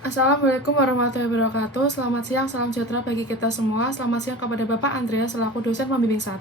Assalamualaikum warahmatullahi wabarakatuh. Selamat siang, salam sejahtera bagi kita semua. Selamat siang kepada Bapak Andrea selaku dosen pembimbing 1,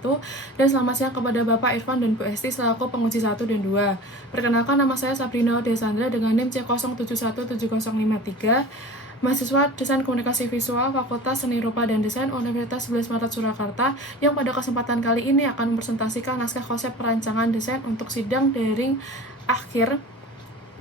dan selamat siang kepada Bapak Irfan dan Bu Esti selaku penguji 1 dan 2. Perkenalkan, nama saya Sabrina Desandra dengan NIM C07170553, mahasiswa Desain Komunikasi Visual Fakultas Seni Rupa dan Desain Universitas 11 Maret Surakarta, yang pada kesempatan kali ini akan mempresentasikan naskah konsep perancangan desain untuk sidang daring akhir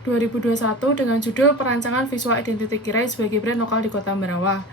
2021 dengan judul Perancangan Visual Identity Kirai sebagai brand lokal di Kota Ambarawa.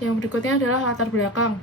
Yang berikutnya adalah latar belakang.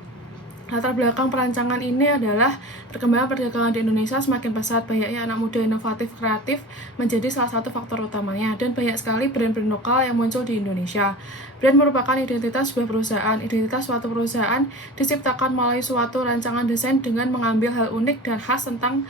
Latar belakang perancangan ini adalah perkembangan perdagangan di Indonesia semakin pesat, banyaknya anak muda inovatif kreatif menjadi salah satu faktor utamanya, dan banyak sekali brand-brand lokal yang muncul di Indonesia. Brand merupakan identitas sebuah perusahaan. Identitas suatu perusahaan diciptakan melalui suatu rancangan desain dengan mengambil hal unik dan khas tentang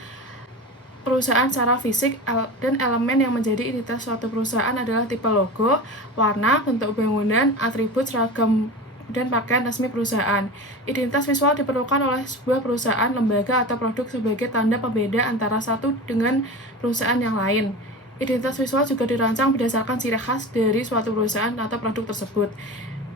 perusahaan secara fisik, dan elemen yang menjadi identitas suatu perusahaan adalah tipe logo, warna, bentuk bangunan, atribut, seragam, dan pakaian resmi perusahaan. Identitas visual diperlukan oleh sebuah perusahaan, lembaga, atau produk sebagai tanda pembeda antara satu dengan perusahaan yang lain. Identitas visual juga dirancang berdasarkan ciri khas dari suatu perusahaan atau produk tersebut.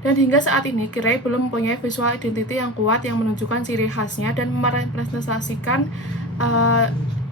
Dan hingga saat ini, Kirai belum mempunyai visual identity yang kuat yang menunjukkan ciri khasnya dan merepresentasikan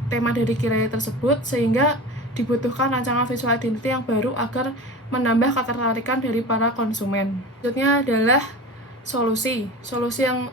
tema dari Kirai tersebut, sehingga dibutuhkan rancangan visual identity yang baru agar menambah ketertarikan dari para konsumen. Selanjutnya adalah solusi yang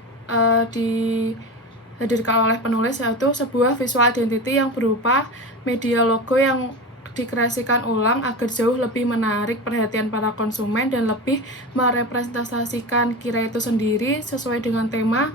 dihadirkan oleh penulis, yaitu sebuah visual identity yang berupa media logo yang dikreasikan ulang agar jauh lebih menarik perhatian para konsumen dan lebih merepresentasikan Kirai itu sendiri sesuai dengan tema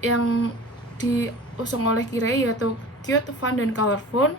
yang diusung oleh Kirai, yaitu cute, fun, dan colorful,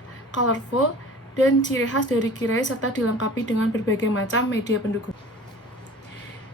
dan ciri khas dari Kirai serta dilengkapi dengan berbagai macam media pendukung.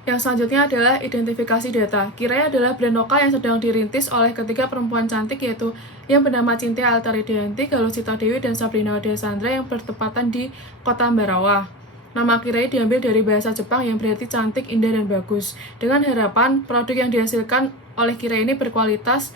Yang selanjutnya adalah identifikasi data. Kirai adalah brand lokal yang sedang dirintis oleh ketiga perempuan cantik, yaitu yang bernama Cynthia Altaridianti, Galuh Cita Dewi, dan Sabrina Desandra, yang bertepatan di Kota Ambarawa. Nama Kirai diambil dari bahasa Jepang yang berarti cantik, indah, dan bagus, dengan harapan produk yang dihasilkan oleh Kirai ini berkualitas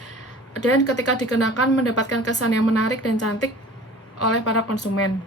dan ketika dikenakan mendapatkan kesan yang menarik dan cantik oleh para konsumen.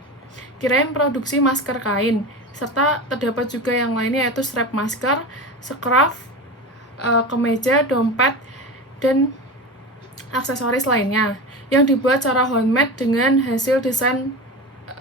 Kirai memproduksi masker kain, serta terdapat juga yang lainnya, yaitu strap masker, scarf, kemeja, dompet, dan aksesoris lainnya yang dibuat secara handmade dengan hasil desain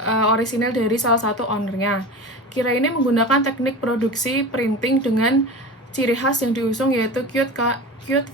orisinil dari salah satu ownernya. Kirai ini menggunakan teknik produksi printing dengan ciri khas yang diusung, yaitu cute,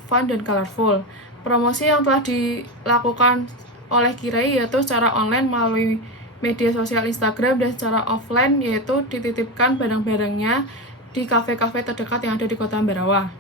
fun, dan colorful. Promosi yang telah dilakukan oleh Kirai yaitu secara online melalui media sosial Instagram, dan secara offline yaitu dititipkan barang-barangnya di kafe-kafe terdekat yang ada di Kota Ambarawa.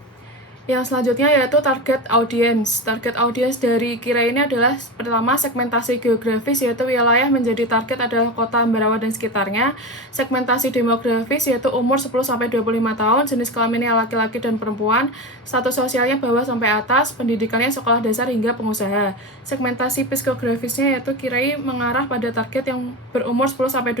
Yang selanjutnya yaitu target audience. Target audience dari Kirai ini adalah pertama segmentasi geografis, yaitu wilayah menjadi target adalah Kota Ambarawa dan sekitarnya. Segmentasi demografis yaitu umur 10-25 tahun, jenis kelaminnya laki-laki dan perempuan, status sosialnya bawah sampai atas, pendidikannya sekolah dasar hingga pengusaha. Segmentasi psikografisnya yaitu Kirai mengarah pada target yang berumur 10-25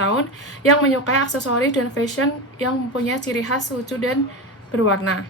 tahun yang menyukai aksesori dan fashion yang mempunyai ciri khas lucu dan berwarna.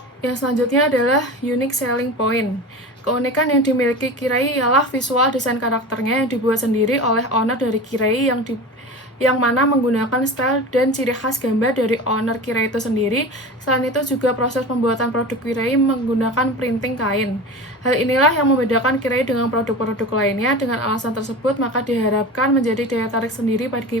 Yang selanjutnya adalah unique selling point. Keunikan yang dimiliki Kirai ialah visual desain karakternya yang dibuat sendiri oleh owner dari Kirai yang mana menggunakan style dan ciri khas gambar dari owner Kirai itu sendiri. Selain itu juga proses pembuatan produk Kirai menggunakan printing kain. Hal inilah yang membedakan Kirai dengan produk-produk lainnya. Dengan alasan tersebut, maka diharapkan menjadi daya tarik sendiri bagi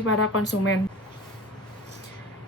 para konsumen.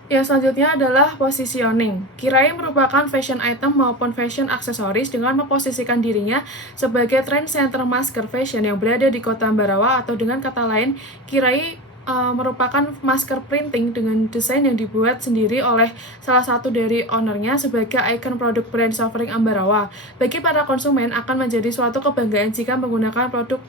Yang selanjutnya adalah positioning. Kirai merupakan fashion item maupun fashion aksesoris dengan memposisikan dirinya sebagai trend center masker fashion yang berada di Kota Ambarawa, atau dengan kata lain, Kirai merupakan masker printing dengan desain yang dibuat sendiri oleh salah satu dari ownernya sebagai ikon produk brand Suffering Ambarawa. Bagi para konsumen akan menjadi suatu kebanggaan jika menggunakan produk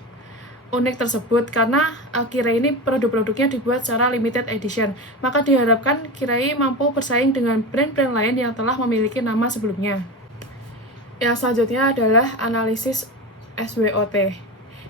unik tersebut, karena Kirai ini produk-produknya dibuat secara limited edition. Maka diharapkan Kirai mampu bersaing dengan brand-brand lain yang telah memiliki nama sebelumnya. Yang selanjutnya adalah analisis SWOT.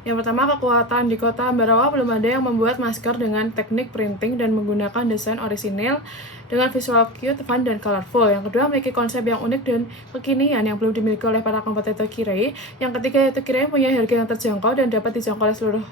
Yang pertama, kekuatan. Di Kota Ambarawa belum ada yang membuat masker dengan teknik printing dan menggunakan desain orisinil dengan visual cute, fun, dan colorful. Yang kedua, memiliki konsep yang unik dan kekinian yang belum dimiliki oleh para kompetitor Kirai. Yang ketiga, yaitu Kirai punya harga yang terjangkau dan dapat dijangkau oleh seluruh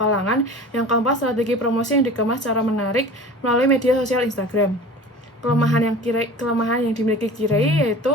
kalangan. Yang keempat, strategi promosi yang dikemas secara menarik melalui media sosial Instagram. Kelemahan yang dimiliki Kirei yaitu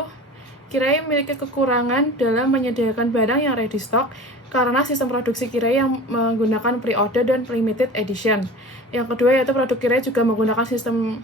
Kirei memiliki kekurangan dalam menyediakan barang yang ready stock karena sistem produksi Kirei yang menggunakan pre-order dan limited edition. Yang kedua yaitu produk Kirei juga menggunakan sistem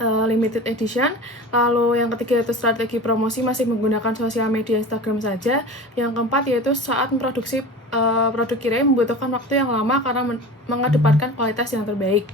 limited edition. Lalu yang ketiga yaitu strategi promosi masih menggunakan sosial media Instagram saja. Yang keempat yaitu saat memproduksi produk Kirei membutuhkan waktu yang lama karena mengedepankan kualitas yang terbaik.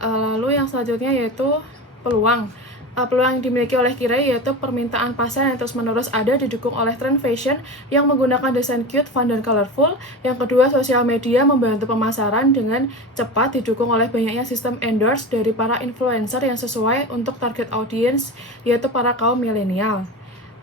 Lalu yang selanjutnya yaitu peluang. Peluang yang dimiliki oleh Kirei yaitu permintaan pasar yang terus-menerus ada didukung oleh tren fashion yang menggunakan desain cute, fun, dan colorful. Yang kedua, sosial media membantu pemasaran dengan cepat didukung oleh banyaknya sistem endorse dari para influencer yang sesuai untuk target audience yaitu para kaum milenial.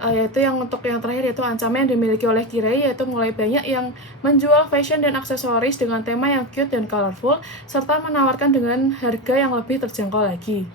Yaitu yang untuk yang terakhir yaitu ancaman yang dimiliki oleh Kirei yaitu mulai banyak yang menjual fashion dan aksesoris dengan tema yang cute dan colorful serta menawarkan dengan harga yang lebih terjangkau lagi.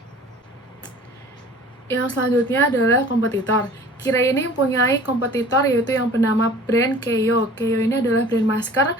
Yang selanjutnya adalah kompetitor. Kirei ini mempunyai kompetitor yaitu yang bernama brand Keio. Keio ini adalah brand masker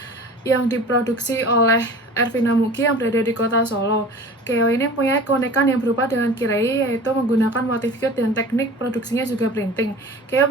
yang diproduksi oleh Ervina Mugi yang berada di kota Solo. Keio ini mempunyai keunikan yang berupa dengan Kirei yaitu menggunakan motif cute dan teknik produksinya juga printing. Keio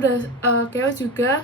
juga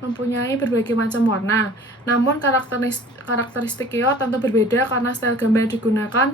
mempunyai berbagai macam warna. Namun karakteristik Keio tentu berbeda karena style gambar yang digunakan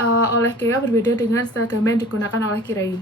oleh Keio berbeda dengan style gambar yang digunakan oleh Kirei.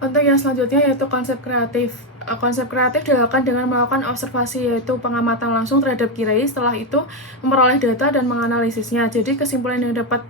Untuk yang selanjutnya yaitu konsep kreatif. Konsep kreatif dilakukan dengan melakukan observasi yaitu pengamatan langsung terhadap Kirei, setelah itu memperoleh data dan menganalisisnya. Jadi kesimpulan yang dapat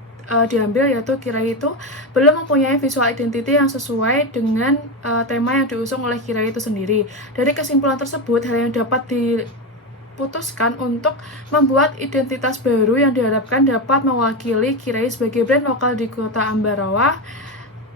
diambil yaitu Kirei itu belum mempunyai visual identity yang sesuai dengan tema yang diusung oleh Kirei itu sendiri. Dari kesimpulan tersebut, hal yang dapat diputuskan untuk membuat identitas baru yang diharapkan dapat mewakili Kirei sebagai brand lokal di kota Ambarawa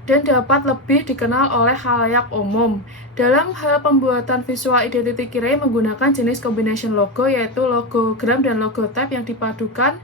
dan dapat lebih dikenal oleh khalayak umum. Dalam hal pembuatan visual identity Kirei menggunakan jenis combination logo yaitu logogram dan logotype yang dipadukan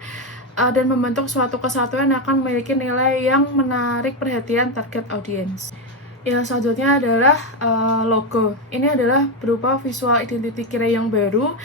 dan membentuk suatu kesatuan yang akan memiliki nilai yang menarik perhatian target audience. Yang selanjutnya adalah logo. Ini adalah berupa visual identity Kirei yang baru.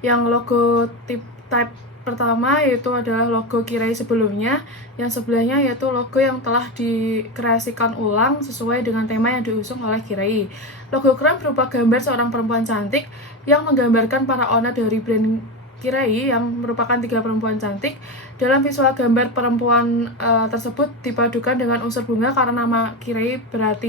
Yang logo type pertama yaitu adalah logo Kirei sebelumnya, yang sebelahnya yaitu logo yang telah dikreasikan ulang sesuai dengan tema yang diusung oleh Kirei. Logogram berupa gambar seorang perempuan cantik yang menggambarkan para owner dari brand Kirei yang merupakan 3 perempuan cantik. Dalam visual gambar perempuan tersebut dipadukan dengan unsur bunga karena nama Kirei berarti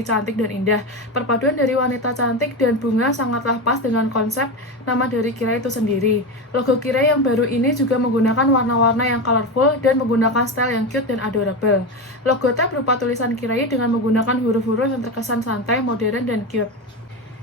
cantik dan indah. Perpaduan dari wanita cantik dan bunga sangatlah pas dengan konsep nama dari Kirei itu sendiri. Logo Kirei yang baru ini juga menggunakan warna-warna yang colorful dan menggunakan style yang cute dan adorable. Logotype berupa tulisan Kirei dengan menggunakan huruf-huruf yang terkesan santai, modern, dan cute.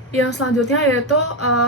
Yang selanjutnya yaitu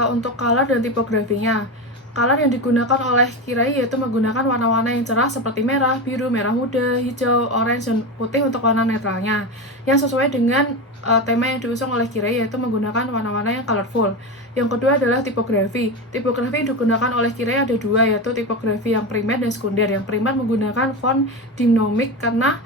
untuk color dan tipografinya. Color yang digunakan oleh Kirei yaitu menggunakan warna-warna yang cerah seperti merah, biru, merah muda, hijau, orange, dan putih untuk warna netralnya. Yang sesuai dengan tema yang diusung oleh Kirei yaitu menggunakan warna-warna yang colorful. Yang kedua adalah tipografi. Tipografi yang digunakan oleh Kirei ada 2 yaitu tipografi yang primer dan sekunder. Yang primer menggunakan font dinamik karena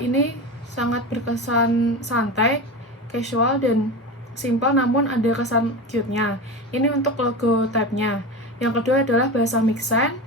ini sangat berkesan santai, casual, dan simple namun ada kesan cute-nya. Ini untuk logo type-nya. Yang kedua adalah bahasa Mixen,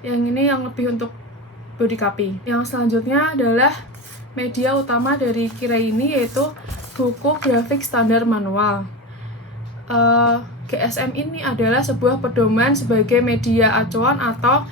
yang ini yang lebih untuk body copy. Yang selanjutnya adalah media utama dari Kirei ini yaitu buku grafik standar manual. GSM ini adalah sebuah pedoman sebagai media acuan atau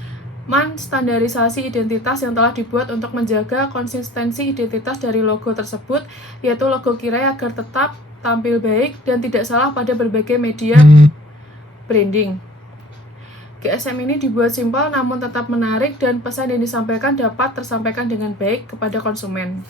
standarisasi identitas yang telah dibuat untuk menjaga konsistensi identitas dari logo tersebut, yaitu logo Kirei agar tetap tampil baik dan tidak salah pada berbagai media branding. GSM ini dibuat simpel namun tetap menarik dan pesan yang disampaikan dapat tersampaikan dengan baik kepada konsumen.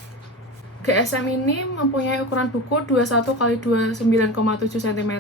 GSM ini mempunyai ukuran buku 21x29,7 cm,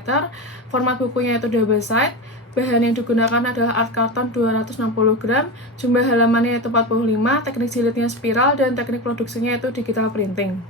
format bukunya itu double side, bahan yang digunakan adalah art carton 260 gram, jumlah halamannya itu 45, teknik jilidnya spiral, dan teknik produksinya itu digital printing.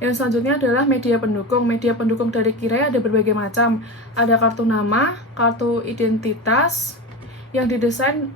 Yang selanjutnya adalah media pendukung. Media pendukung dari Kirei ada berbagai macam. Ada kartu nama, kartu identitas yang didesain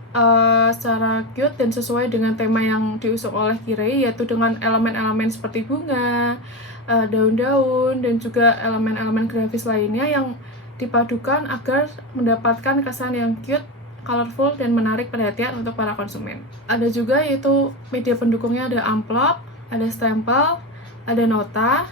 secara cute dan sesuai dengan tema yang diusung oleh Kirei, yaitu dengan elemen-elemen seperti bunga, daun-daun, dan juga elemen-elemen grafis lainnya yang dipadukan agar mendapatkan kesan yang cute, colorful, dan menarik perhatian untuk para konsumen. Ada juga yaitu media pendukungnya ada amplop, ada stempel, ada nota,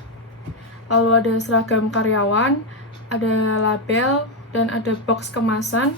lalu ada seragam karyawan, ada label, dan ada box kemasan.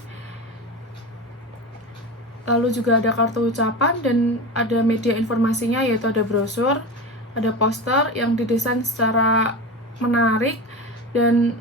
Lalu juga ada kartu ucapan dan ada media informasinya, yaitu ada brosur, ada poster yang didesain secara menarik dan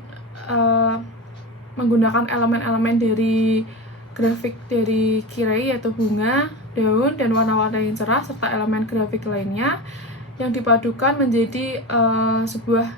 menggunakan elemen-elemen dari grafik dari Kirei, yaitu bunga, daun, dan warna-warna yang cerah, serta elemen grafik lainnya yang dipadukan menjadi sebuah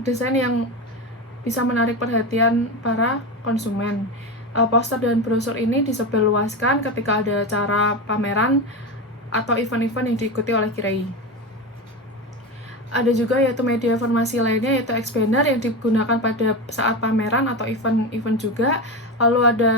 desain yang bisa menarik perhatian para konsumen. Poster dan brosur ini disebarluaskan ketika ada acara pameran atau event-event yang diikuti oleh Kirei. Ada juga yaitu media informasi lainnya, yaitu expander yang digunakan pada saat pameran atau event-event juga. Lalu ada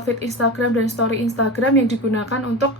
feed Instagram dan story Instagram yang digunakan untuk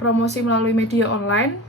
promosi melalui media online.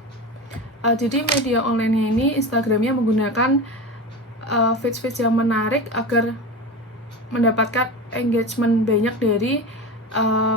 Jadi media online-nya ini, Instagramnya menggunakan feeds yang menarik agar mendapatkan engagement banyak dari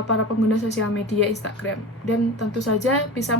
para pengguna sosial media Instagram, dan tentu saja bisa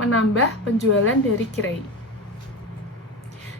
menambah penjualan dari Kirei.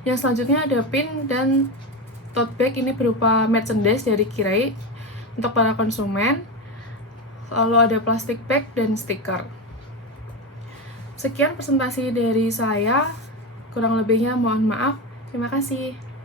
Yang selanjutnya ada pin dan tote bag, ini berupa merchandise dari Kirei untuk para konsumen. Lalu ada plastik bag dan stiker. Sekian presentasi dari saya, kurang lebihnya mohon maaf. Terima kasih.